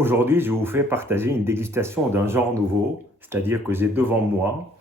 Aujourd'hui, je vous fais partager une dégustation d'un genre nouveau, c'est-à-dire que j'ai devant moi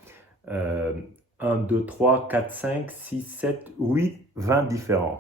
1, 2, 3, 4, 5, 6, 7, 8 vins différents.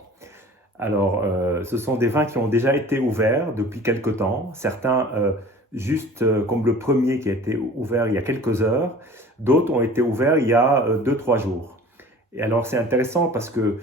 Alors, ce sont des vins qui ont déjà été ouverts depuis quelque temps, certains juste comme le premier qui a été ouvert il y a quelques heures, d'autres ont été ouverts il y a 2, 3 jours. Et alors, c'est intéressant parce que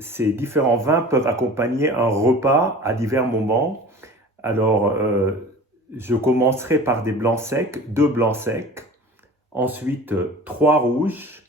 ces différents vins peuvent accompagner un repas à divers moments. Alors, je commencerai par des blancs secs, 2 blancs secs, ensuite 3 rouges.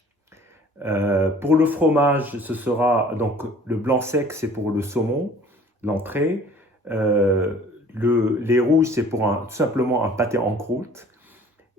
Pour le fromage, ce sera donc le blanc sec, c'est pour le saumon, l'entrée. Euh, les rouges, c'est pour tout simplement un pâté en croûte.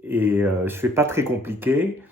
Et je ne fais pas très compliqué.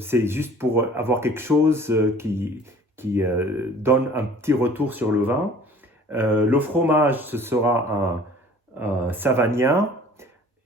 C'est juste pour avoir quelque chose qui donne un petit retour sur le vin. Le fromage, ce sera un Savagnin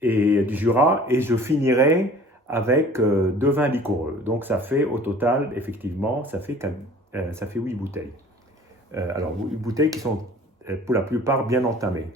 et du Jura, et je finirai avec 2 vins liquoreux. Donc ça fait au total, effectivement, ça fait 8 bouteilles. Alors 8 bouteilles qui sont pour la plupart bien entamées.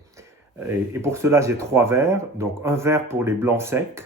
Et pour cela, j'ai 3 verres. Donc un verre pour les blancs secs,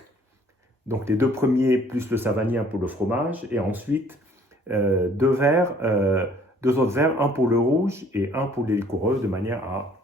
donc les 2 premiers plus le Savagnin pour le fromage, et ensuite 2 verres, 2 autres verres, un pour le rouge et un pour les liquoreuses, de manière à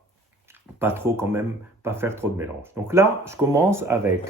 pas trop quand même, pas faire trop de mélange. Donc là, je commence avec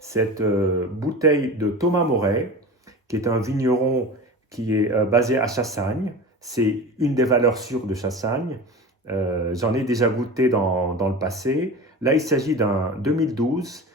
cette bouteille de Thomas Moret, qui est un vigneron qui est basé à Chassagne. C'est une des valeurs sûres de Chassagne. J'en ai déjà goûté dans le passé. Là, il s'agit d'un 2012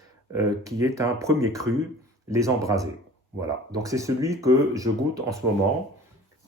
qui est un premier cru, les Embrasés. Voilà, donc c'est celui que je goûte en ce moment.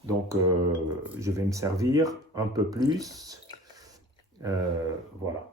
Donc je vais me servir un peu plus. Voilà.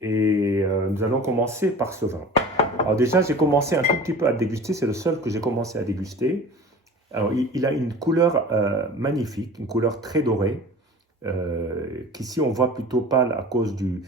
Et nous allons commencer par ce vin. Alors déjà, j'ai commencé un tout petit peu à déguster. C'est le seul que j'ai commencé à déguster. Alors, il a une couleur magnifique, une couleur très dorée, qu'ici on voit plutôt pâle à cause du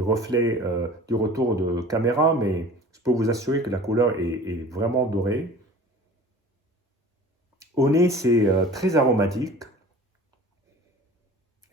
reflet, du retour de caméra, mais je peux vous assurer que la couleur est vraiment dorée. Au nez, c'est très aromatique.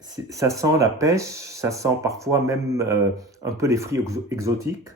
Ça sent la pêche, ça sent parfois même un peu les fruits exotiques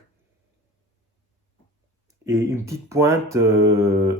et une petite pointe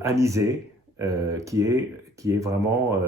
anisée qui est vraiment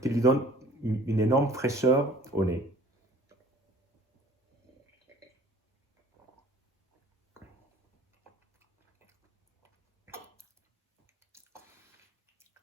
qui lui donne une énorme fraîcheur au nez.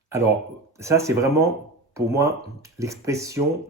Alors, ça, c'est vraiment pour moi l'expression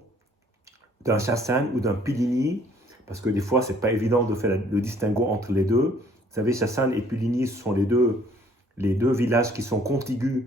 d'un Chassagne ou d'un Puligny, parce que des fois, c'est pas évident de faire le distinguo entre les deux. Vous savez, Chassagne et Puligny, ce sont les deux villages qui sont contigus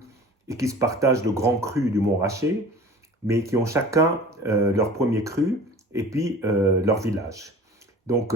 et qui se partagent le grand cru du Montrachet, mais qui ont chacun leur premier cru et puis leur village. Donc,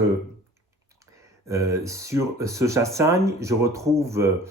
sur ce Chassagne, je retrouve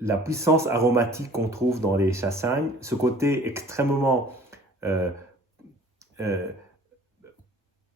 la puissance aromatique qu'on trouve dans les Chassagnes, ce côté extrêmement euh, euh,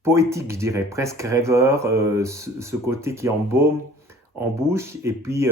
poétique, je dirais, presque rêveur, ce côté qui embaume en bouche, et puis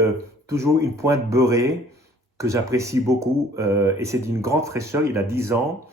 toujours une pointe beurrée que j'apprécie beaucoup, et c'est d'une grande fraîcheur, il a 10 ans,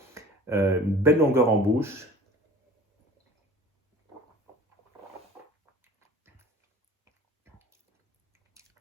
une belle longueur en bouche.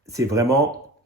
C'est vraiment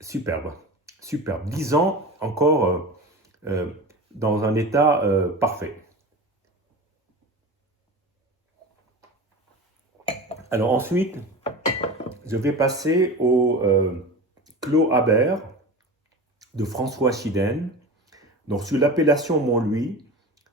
superbe, superbe. 10 ans encore dans un état parfait. Alors ensuite, je vais passer au Clos Habert de François Chiden. Donc sur l'appellation Montlouis.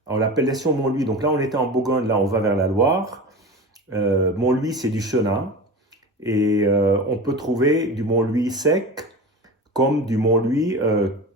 Alors l'appellation Montlouis, donc là on était en Bourgogne, là on va vers la Loire. Montlouis, c'est du chenin. Et on peut trouver du Montlouis sec comme du Montlouis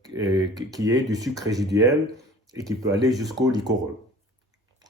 qui est du sucre résiduel et qui peut aller jusqu'au liquoreux.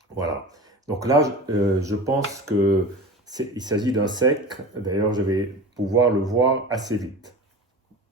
Voilà. Donc là, je pense qu'il s'agit d'un sec. D'ailleurs, je vais pouvoir le voir assez vite.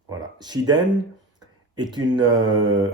Voilà. Chiden est une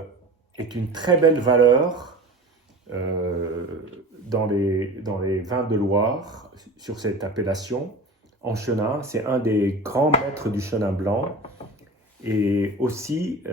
très belle valeur dans les vins de Loire sur cette appellation en chenin. C'est un des grands maîtres du chenin blanc et aussi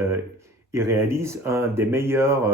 il réalise un des meilleurs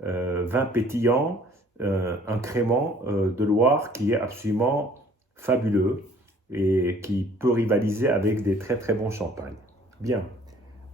vins pétillants, un crément de Loire qui est absolument fabuleux et qui peut rivaliser avec des très très bons champagnes. Bien.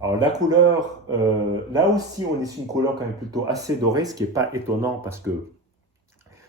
Alors la couleur, là aussi on est sur une couleur quand même plutôt assez dorée, ce qui n'est pas étonnant parce que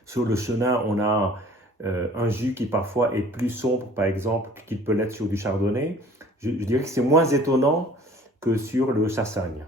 sur le chenin on a un jus qui parfois est plus sombre par exemple qu'il peut l'être sur du chardonnay. Je dirais que c'est moins étonnant que sur le chassagne.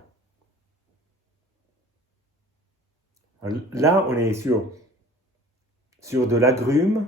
Alors, là on est sur de l'agrumes,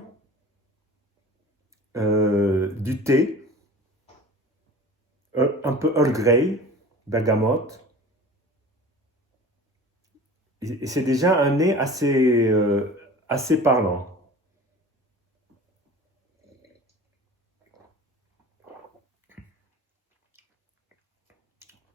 du thé, un peu Earl Grey, bergamote. Et c'est déjà un nez assez parlant.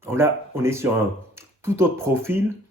Alors là, on est sur un tout autre profil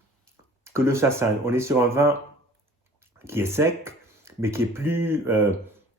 que le chassagne. On est sur un vin qui est sec, mais qui est plus...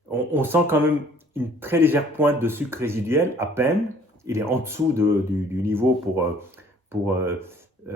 on sent quand même une très légère pointe de sucre résiduel, à peine. Il est en dessous du niveau pour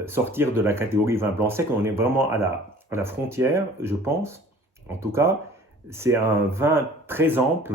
sortir de la catégorie vin blanc sec. On est vraiment à la frontière, je pense. En tout cas, c'est un vin très ample,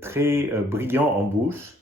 très brillant en bouche.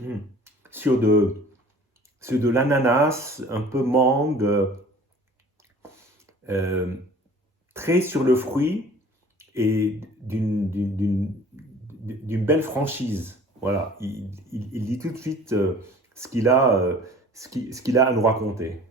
Mm. Sur de l'ananas, un peu mangue, euh, très sur le fruit et d'une belle franchise. Voilà, il dit tout de suite ce qu'il a, ce qu'il a à nous raconter.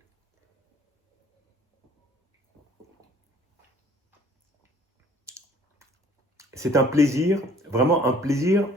C'est un plaisir, vraiment un plaisir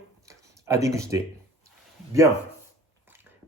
à déguster. Bien,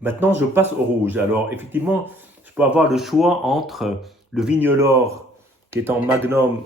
maintenant je passe au rouge. Alors effectivement, je peux avoir le choix entre le Vignelor qui est en Magnum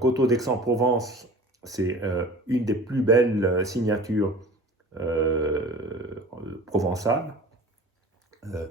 Coteau d'Aix-en-Provence. C'est une des plus belles signatures provençales euh,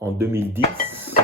en 2010.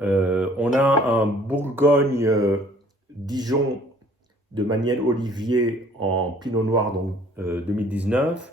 On a un Bourgogne Dijon de Maniel Olivier en Pinot Noir, donc 2019.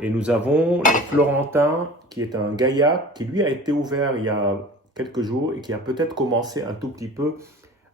Et nous avons le Florentin, qui est un Gaillac, qui lui a été ouvert il y a quelques jours et qui a peut-être commencé un tout petit peu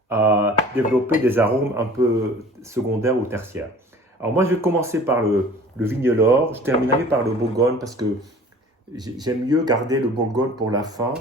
à développer des arômes un peu secondaires ou tertiaires. Alors moi, je vais commencer par le Vignelor, je terminerai par le Bourgogne parce que j'aime mieux garder le Bourgogne pour la fin.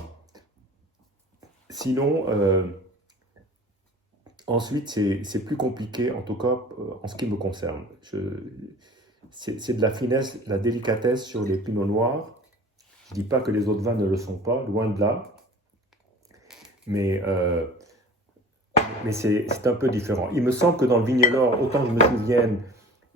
Sinon, ensuite, c'est plus compliqué, en tout cas en ce qui me concerne. C'est de la finesse, de la délicatesse sur les pinots noirs. Je ne dis pas que les autres vins ne le sont pas, loin de là. Mais, mais c'est un peu différent. Il me semble que dans le Vignelor, autant que je me souvienne,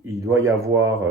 il doit y avoir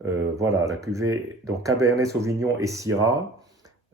voilà, la cuvée, donc Cabernet Sauvignon et Syrah.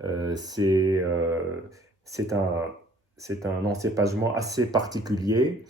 Euh, c'est euh, c'est un, c'est un encépagement assez particulier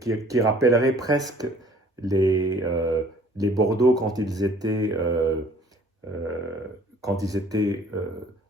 qui rappellerait presque les Bordeaux euh, quand ils étaient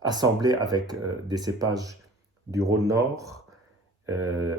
assemblés avec des cépages du Rhône Nord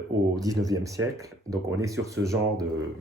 au 19e siècle. Donc on est sur ce genre de,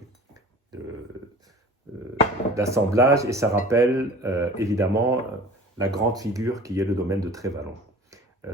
euh, d'assemblage et ça rappelle évidemment la grande figure qui est le domaine de Trévalon,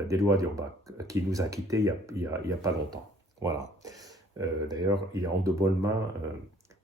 d'Éloi d'Urbach, qui nous a quittés il y a pas longtemps. Voilà. D'ailleurs, il est en de bonnes mains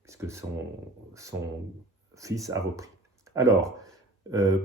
puisque son fils a repris. Alors,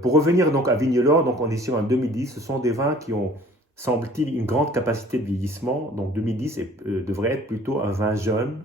pour revenir donc à Vignelor, donc on est sur un 2010, ce sont des vins qui ont, semble-t-il, une grande capacité de vieillissement. Donc 2010 devrait être plutôt un vin jeune.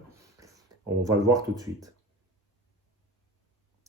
On va le voir tout de suite.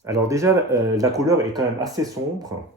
Alors déjà, la couleur est quand même assez sombre.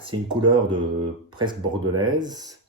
C'est une couleur de presque bordelaise.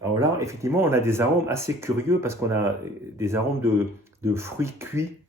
Alors là, effectivement, on a des arômes assez curieux parce qu'on a des arômes de fruits cuits,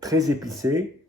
très épicés,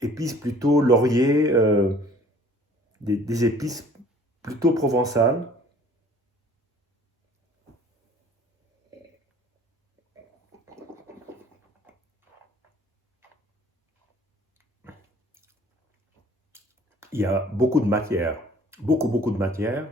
épices plutôt laurier, des épices plutôt provençales. Il y a beaucoup de matière, beaucoup de matière.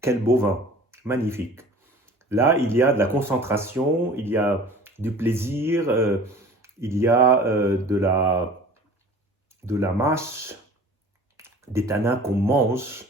Quel beau vin, magnifique. Là, il y a de la concentration, il y a du plaisir, il y a de la mâche, des tanins qu'on mange.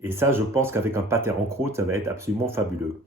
Et ça, je pense qu'avec un pâté en croûte, ça va être absolument fabuleux.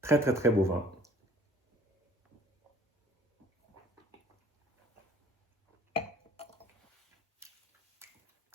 Très, très, très beau vin.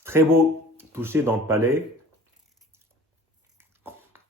Très beau toucher dans le palais.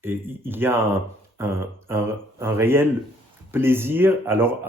Et il y a un réel plaisir, alors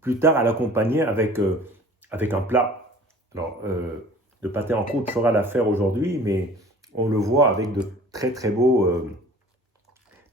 plus tard à l'accompagner avec un plat. Alors, le pâté en croûte fera l'affaire aujourd'hui, mais on le voit avec de très très beaux,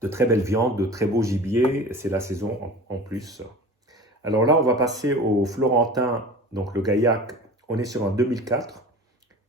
de très belles viandes, de très beaux gibiers. C'est la saison en plus. Alors là, on va passer au Florentin, donc le Gaillac. On est sur un 2004.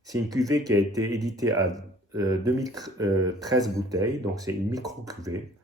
C'est une cuvée qui a été éditée à 2013 bouteilles, donc c'est une micro-cuvée.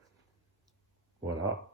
Voilà.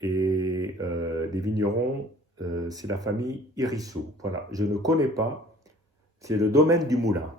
Et les vignerons, c'est la famille Irisso. Voilà. Je ne connais pas. C'est le domaine du Moulin.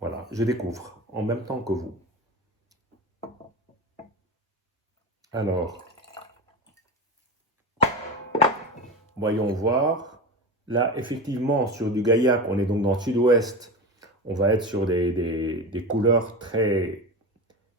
Voilà. Je découvre en même temps que vous. Alors, voyons voir. Là, effectivement, sur du Gaillac, on est donc dans le sud-ouest. On va être sur des couleurs très,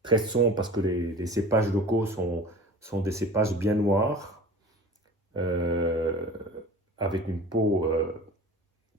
très sombres parce que les cépages locaux sont des cépages bien noirs, euh, avec une peau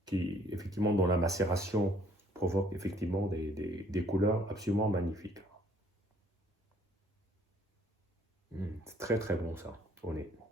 qui, effectivement, dans la macération, provoque effectivement des couleurs absolument magnifiques. C'est très très bon ça, honnêtement.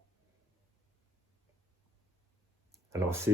Alors ça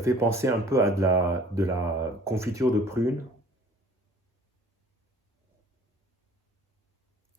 fait penser un peu à de la confiture de prunes.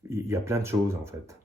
Il y a plein de choses en fait.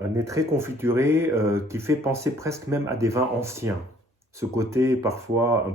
Un nez très confituré qui fait penser presque même à des vins anciens. Ce côté parfois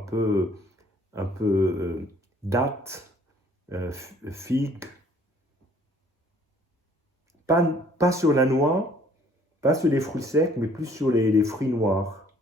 un peu date, figue, pas sur la noix, pas sur les fruits secs, mais plus sur les fruits noirs.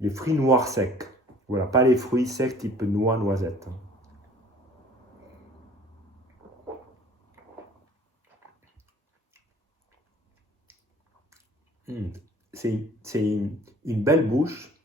Les fruits noirs secs. Voilà, pas les fruits secs type noix, noisette. Mm. C'est une belle bouche,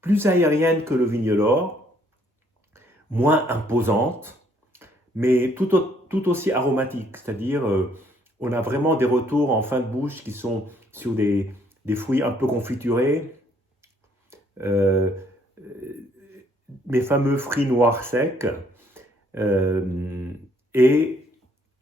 plus aérienne que le Vignelor, moins imposante, mais tout aussi aromatique. C'est-à-dire, on a vraiment des retours en fin de bouche qui sont sur des fruits un peu confiturés, euh, mes fameux fruits noirs secs, euh, et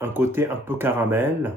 un côté un peu caramel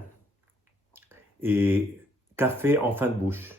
et café en fin de bouche.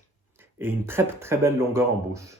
Et une très très belle longueur en bouche.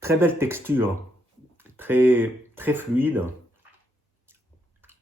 Très belle texture, très, très fluide.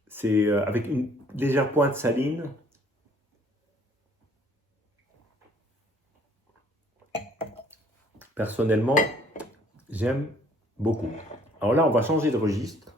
C'est avec une légère pointe saline. Personnellement, j'aime beaucoup. Alors là, on va changer de registre.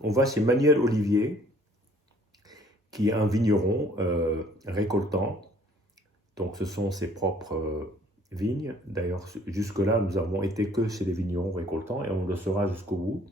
On va chez Manuel Olivier, qui est un vigneron récoltant. Donc, ce sont ses propres vignes. D'ailleurs, jusque-là, nous avons été que chez les vignerons récoltants et on le sera jusqu'au bout.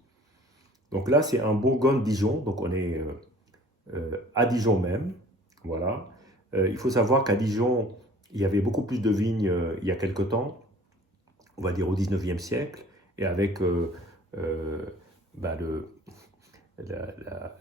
Donc là, c'est un Bourgogne-Dijon. Donc, on est à Dijon même. Voilà. Il faut savoir qu'à Dijon, il y avait beaucoup plus de vignes il y a quelque temps, on va dire au 19e siècle, et avec bah,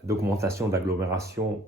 l'augmentation de l'agglomération,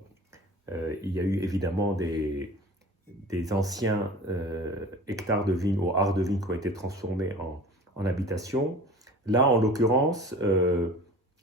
il y a eu évidemment des anciens hectares de vignes ou arts de vignes qui ont été transformés en habitation. Là, en l'occurrence,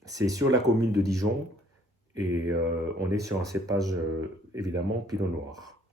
c'est sur la commune de Dijon et on est sur un cépage évidemment Pinot Noir.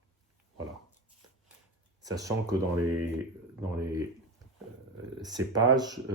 Voilà. Sachant que dans les cépages,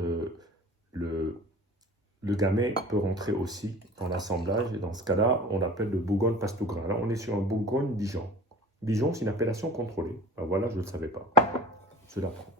le gamay peut rentrer aussi dans l'assemblage. Et dans ce cas-là, on l'appelle le Bourgogne-Pastougrin. Là, on est sur un Bourgogne-Dijon. Dijon, c'est une appellation contrôlée. Ben voilà, je ne le savais pas. Je l'apprends.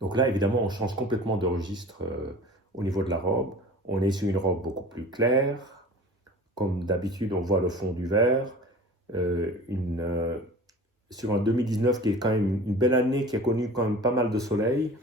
Donc là, évidemment, on change complètement de registre au niveau de la robe. On est sur une robe beaucoup plus claire. Comme d'habitude, on voit le fond du verre. Sur un 2019 qui est quand même une belle année, qui a connu quand même pas mal de soleil.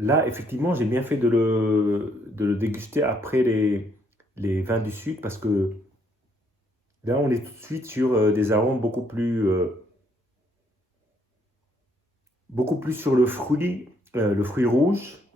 là, effectivement, j'ai bien fait de le déguster après les vins du Sud parce que là, on est tout de suite sur des arômes beaucoup plus sur le fruit rouge.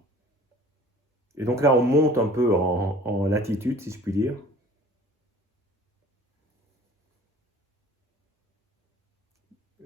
Et donc là, on monte un peu en latitude, si je puis dire.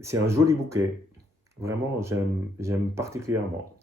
C'est un joli bouquet. Vraiment, j'aime particulièrement.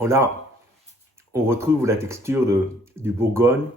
Là, on retrouve la texture du Bourgogne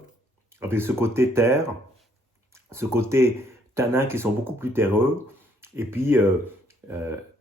avec ce côté terre, ce côté tanin qui sont beaucoup plus terreux, et puis, euh,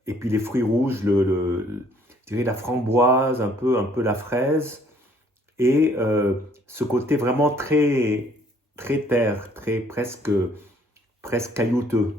et puis les fruits rouges, je dirais la framboise, un peu la fraise, et ce côté vraiment très, très terre, très presque caillouteux.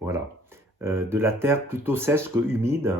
Voilà. De la terre plutôt sèche que humide,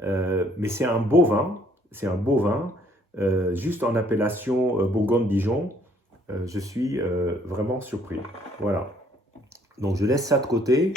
mais c'est un beau vin, juste en appellation Bourgogne-Dijon. Je suis vraiment surpris. Voilà. Donc je laisse ça de côté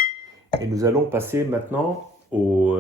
et nous allons passer maintenant au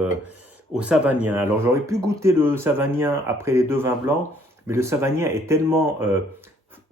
Savagnin. Alors j'aurais pu goûter le Savagnin après les deux vins blancs, mais le Savagnin est tellement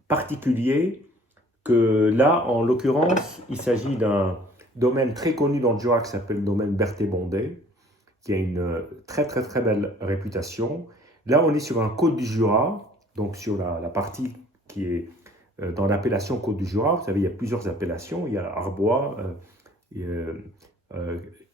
particulier que là, en l'occurrence, il s'agit d'un domaine très connu dans le Jura qui s'appelle le domaine Berthet-Bondé, qui a une très très très belle réputation. Là, on est sur un Côte du Jura, donc sur la partie qui est dans l'appellation Côte du Jura. Vous savez, il y a plusieurs appellations. Il y a Arbois,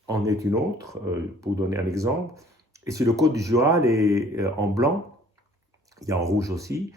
en est une autre, pour donner un exemple. Et sur le Côte du Jura, en blanc, il y a en rouge aussi.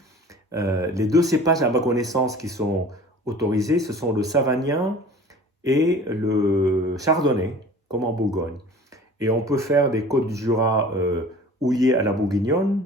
Les deux cépages, à ma connaissance, qui sont autorisés, ce sont le Savagnin et le Chardonnay, comme en Bourgogne. Et on peut faire des Côtes du Jura houillées à la bourguignonne,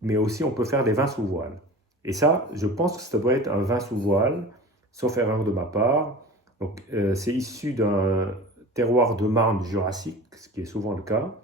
mais aussi on peut faire des vins sous voile. Et ça, je pense que ça doit être un vin sous voile, sauf erreur de ma part. Donc, c'est issu d'un terroir de marne du Jurassique, ce qui est souvent le cas.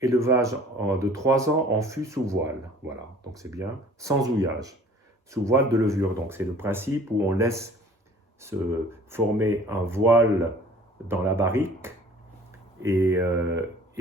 Élevage de 3 ans en fût sous voile. Voilà, donc c'est bien, sans houillage. Sous voile de levure. Donc c'est le principe où on laisse se former un voile dans la barrique et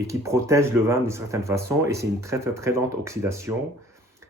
qui protège le vin d'une certaine façon. Et c'est une très très très lente oxydation.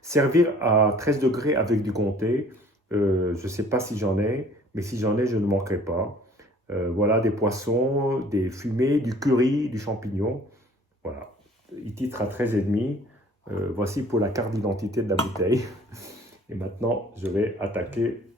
Servir à 13 degrés avec du comté, je ne sais pas si j'en ai, mais si j'en ai, je ne manquerai pas. Voilà, des poissons, des fumées, du curry, du champignon. Voilà. Il titre à 13,5. Voici pour la carte d'identité de la bouteille. Et maintenant, je vais attaquer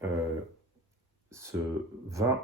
ce vin.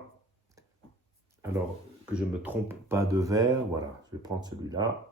Alors, que je ne me trompe pas de verre. Voilà, je vais prendre celui-là.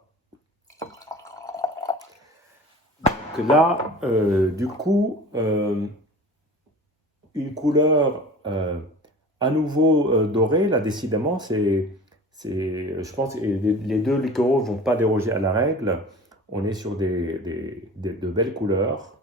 Donc là, du coup, une couleur à nouveau dorée. Là, décidément, je pense que les deux liqueurs ne vont pas déroger à la règle. On est sur de belles couleurs.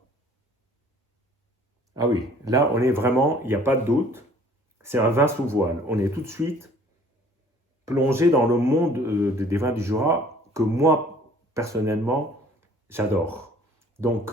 Ah oui, là, on est vraiment, il n'y a pas de doute, c'est un vin sous voile. On est tout de suite plongé dans le monde des vins du Jura que moi, personnellement, j'adore. Donc,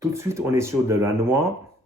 tout de suite, on est sur de la noix,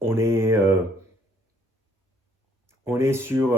on est sur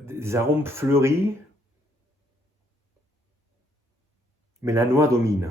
des arômes fleuris, mais la noix domine.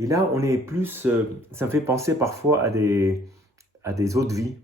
Et là, on est plus, ça me fait penser parfois à des eaux de vie.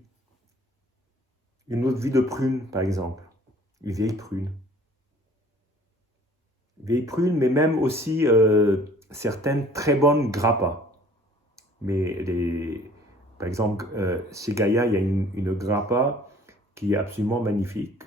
Une eau de vie de prune, par exemple. Une vieille prune. Vieille prune, mais même aussi certaines très bonnes grappas. Par exemple, chez Gaïa, il y a une grappa qui est absolument magnifique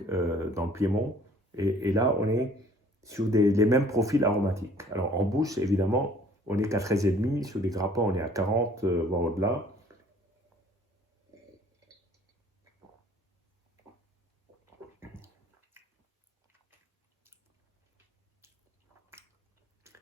dans le Piémont. Et là, on est sur les mêmes profils aromatiques. Alors, en bouche, évidemment, on n'est qu'à 13,5. Sur les grappas, on est à 40, voire au-delà.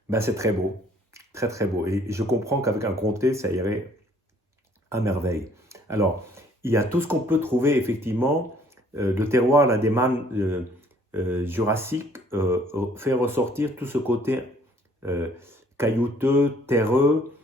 Ben, c'est très beau. Très, très beau. Et je comprends qu'avec un comté, ça irait à merveille. Alors, il y a tout ce qu'on peut trouver, effectivement. Le terroir, la démane jurassique fait ressortir tout ce côté caillouteux, terreux,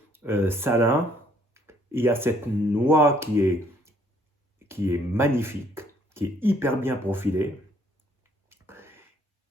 salin. Il y a cette noix qui est magnifique, qui est hyper bien profilée.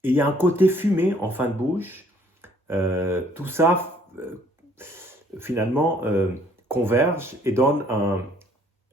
Et il y a un côté fumé en fin de bouche. Tout ça, finalement, converge et donne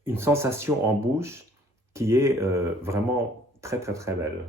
une sensation en bouche qui est vraiment très très très belle.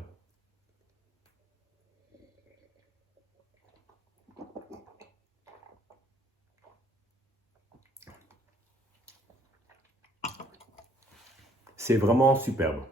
C'est vraiment superbe.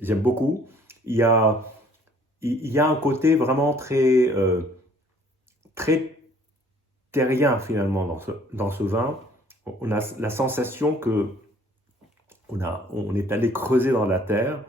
J'aime beaucoup. Il y a, il y a un côté vraiment très terrien finalement dans ce vin. On a la sensation que on est allé creuser dans la terre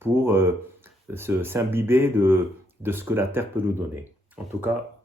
pour s'imbiber de ce que la terre peut nous donner. En tout cas,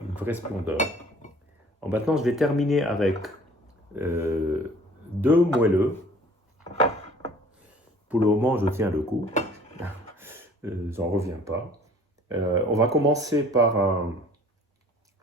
une vraie splendeur. Alors maintenant, je vais terminer avec deux moelleux. Pour le moment, je tiens le coup. J'en reviens pas. On va commencer par un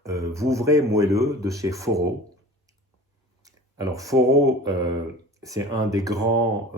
Vouvray moelleux de chez Foro. Alors Foro, c'est un des grands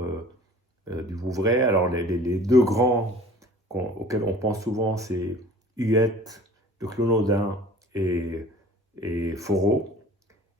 du Vouvray. Alors les deux grands auxquels on pense souvent, c'est Huette, le Clonodin et Foro.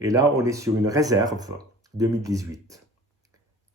Et là, on est sur une réserve 2018.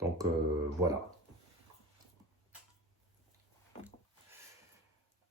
Donc voilà.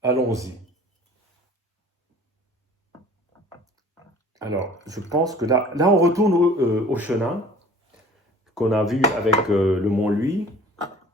Allons-y. Alors, je pense que là on retourne au Chenin, qu'on a vu avec le Montlouis.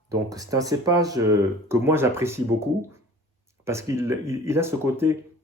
Donc, c'est un cépage que moi j'apprécie beaucoup, parce qu'il a ce côté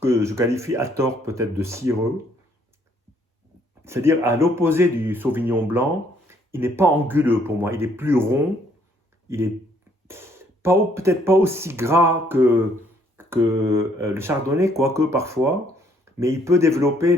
que je qualifie à tort peut-être de cireux. C'est-à-dire, à l'opposé du Sauvignon blanc, il n'est pas anguleux pour moi, il est plus rond, il est peut-être pas aussi gras que le chardonnay, quoique parfois, mais il peut développer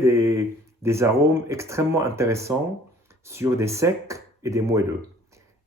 des arômes extrêmement intéressants sur des secs et des moelleux.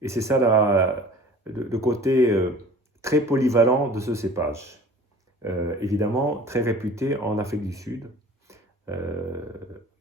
Et c'est ça le côté très polyvalent de ce cépage. Évidemment, très réputé en Afrique du Sud,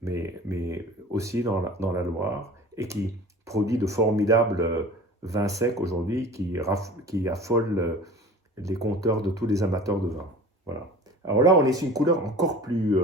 mais aussi dans la Loire, et qui produit de formidables vins secs aujourd'hui qui affolent les compteurs de tous les amateurs de vin. Voilà. Alors là, on est sur une couleur encore plus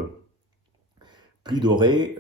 dorée.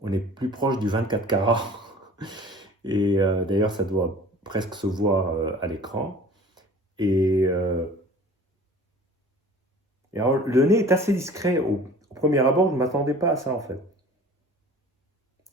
On est plus proche du 24 carats. Et d'ailleurs, ça doit presque se voir à l'écran. Et alors, le nez est assez discret. Au premier abord, je ne m'attendais pas à ça en fait.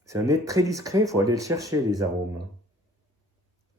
C'est un nez très discret, il faut aller le chercher, les arômes.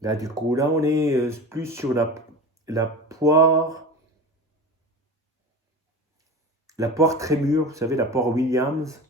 Là, du coup, là, on est plus sur la poire. La poire très mûre, vous savez, la poire Williams.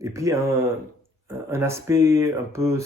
Et puis un aspect un peu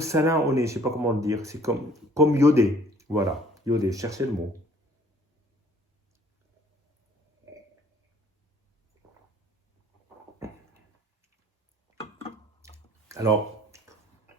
salin au nez, je ne sais pas comment le dire. C'est comme iodé. Voilà, iodé, cherchez le mot. Alors,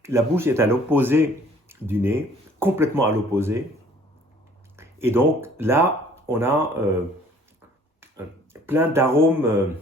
la bouche est à l'opposé du nez, complètement à l'opposé. Et donc là, on a plein d'arômes,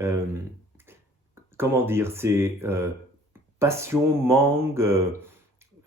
euh, comment dire, c'est passion, mangue,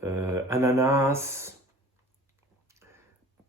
ananas,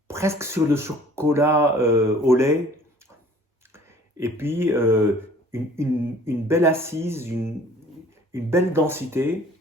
presque sur le chocolat au lait. Et puis une belle assise, une belle densité.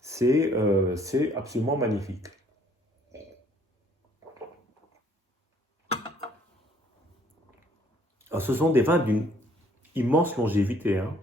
C'est absolument magnifique. Alors, ce sont des vins d'une immense longévité. Hein.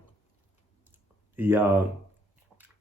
Il y a,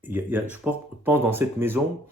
je pense dans cette maison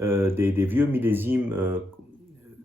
des vieux millésimes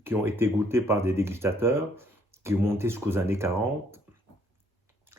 qui ont été goûtés par des dégustateurs, qui ont monté jusqu'aux années 40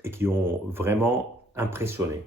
et qui ont vraiment impressionné.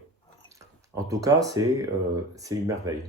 En tout cas, c'est une merveille.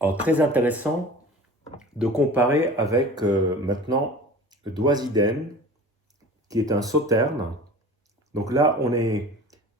Alors, très intéressant de comparer avec maintenant Doisiden, qui est un sauterne. Donc là,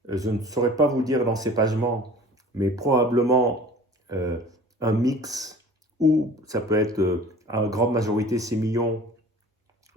je ne saurais pas vous dire l'encépagement, mais probablement un mix, ou ça peut être en grande majorité sémillon,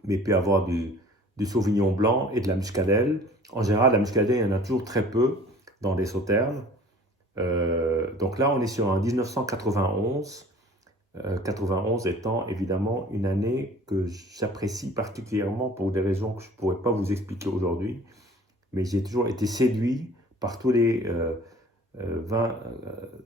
mais peut avoir du du Sauvignon blanc et de la muscadelle. En général, la muscadelle, il y en a toujours très peu dans les sauternes. Donc là, on est sur un 1991. 91 étant évidemment une année que j'apprécie particulièrement pour des raisons que je ne pourrais pas vous expliquer aujourd'hui. Mais j'ai toujours été séduit par tous les vins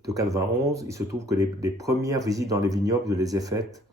de 91. Il se trouve que les premières visites dans les vignobles, je les ai faites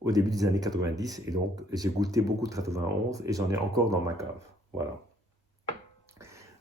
au début des années 90. Et donc, j'ai goûté beaucoup de 91 et j'en ai encore dans ma cave. Voilà.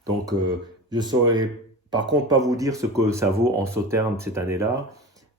Donc, je ne saurais par contre pas vous dire ce que ça vaut en sauterne cette année-là.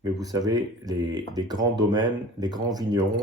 Mais vous savez, les grands domaines, les grands vignerons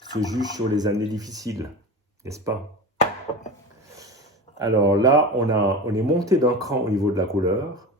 se jugent sur les années difficiles, n'est-ce pas? Alors là, on est monté d'un cran au niveau de la couleur.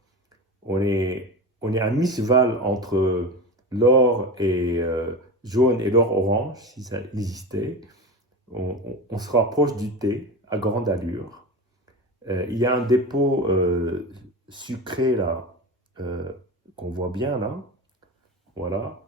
On est à mi-cheval entre l'or et jaune et l'or orange, si ça existait. On se rapproche du thé à grande allure. Il y a un dépôt sucré là, qu'on voit bien là. Voilà.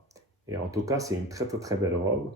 Et en tout cas, c'est une très très très belle robe.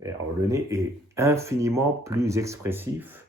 Et alors, le nez est infiniment plus expressif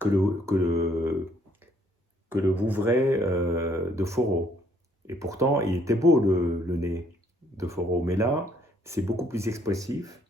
que le Vouvray de Fourreau. Et pourtant, il était beau le nez de Fourreau. Mais là, c'est beaucoup plus expressif.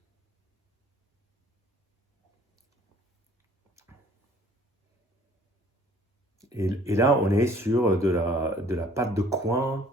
Et là, on est sur de la pâte de coin.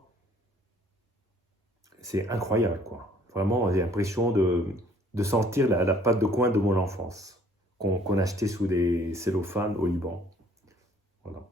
C'est incroyable, quoi. Vraiment, j'ai l'impression de sentir la pâte de coin de mon enfance, qu'on achetait sous des cellophanes au Liban. Voilà.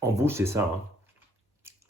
En bouche, c'est ça, hein.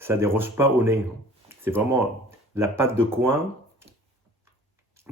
Ça ne déroge pas au nez, hein. C'est vraiment la pâte de coin,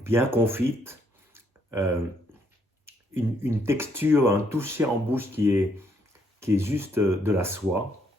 bien confite, euh, une texture, un toucher en bouche qui est juste de la soie.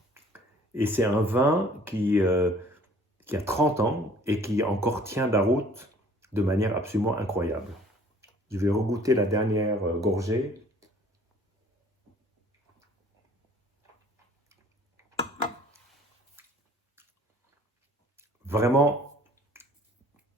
Et c'est un vin qui a 30 ans et qui encore tient la route de manière absolument incroyable. Je vais regoûter la dernière gorgée. Vraiment,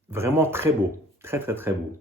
vraiment très beau. Très, très, très beau.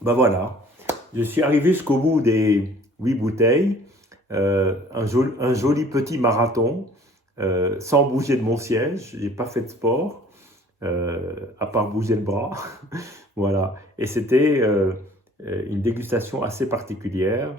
Ben voilà, je suis arrivé jusqu'au bout des 8 bouteilles. Un joli petit marathon, sans bouger de mon siège. Je n'ai pas fait de sport, à part bouger le bras. Voilà. Et c'était une dégustation assez particulière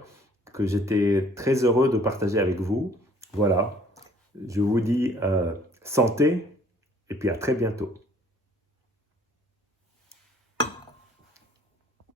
que j'étais très heureux de partager avec vous. Voilà. Je vous dis santé et puis à très bientôt.